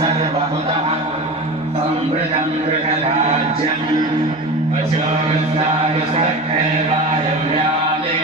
सर्वभूतः संवृतं गृहराज्यम् वशोस्तायुसखेवायव्यादे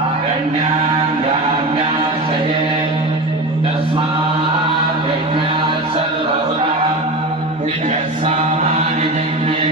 आरण्यां ग्राम्याश्रये तस्मात् यज्ञात् सर्वभूतः नित्यस्सामानि यज्ञे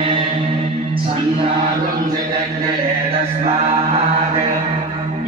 सन्धातुंसितज्ञे तस्मात्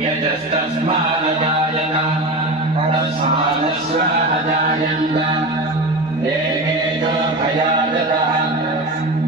यजस्तस्मादजायत तस्मादस्वादजायन्त देहेतो भयादतः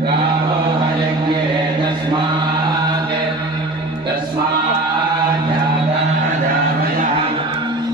गावो हयज्ञे तस्मात् जाताजामयः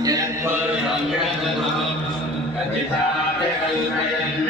यत्पूर्वं विरजतः कथितापि कल्पयन्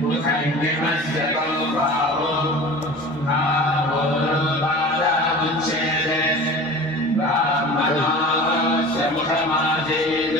बुधङ्गिमस्य को भावो बालामुच्यते ब्राह्मणोऽस्य मुखमासीत्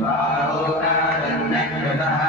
बाहुरादन्यकृतः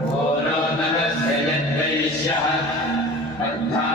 पूर्वोदरस्य यद्वैश्यः अद्धा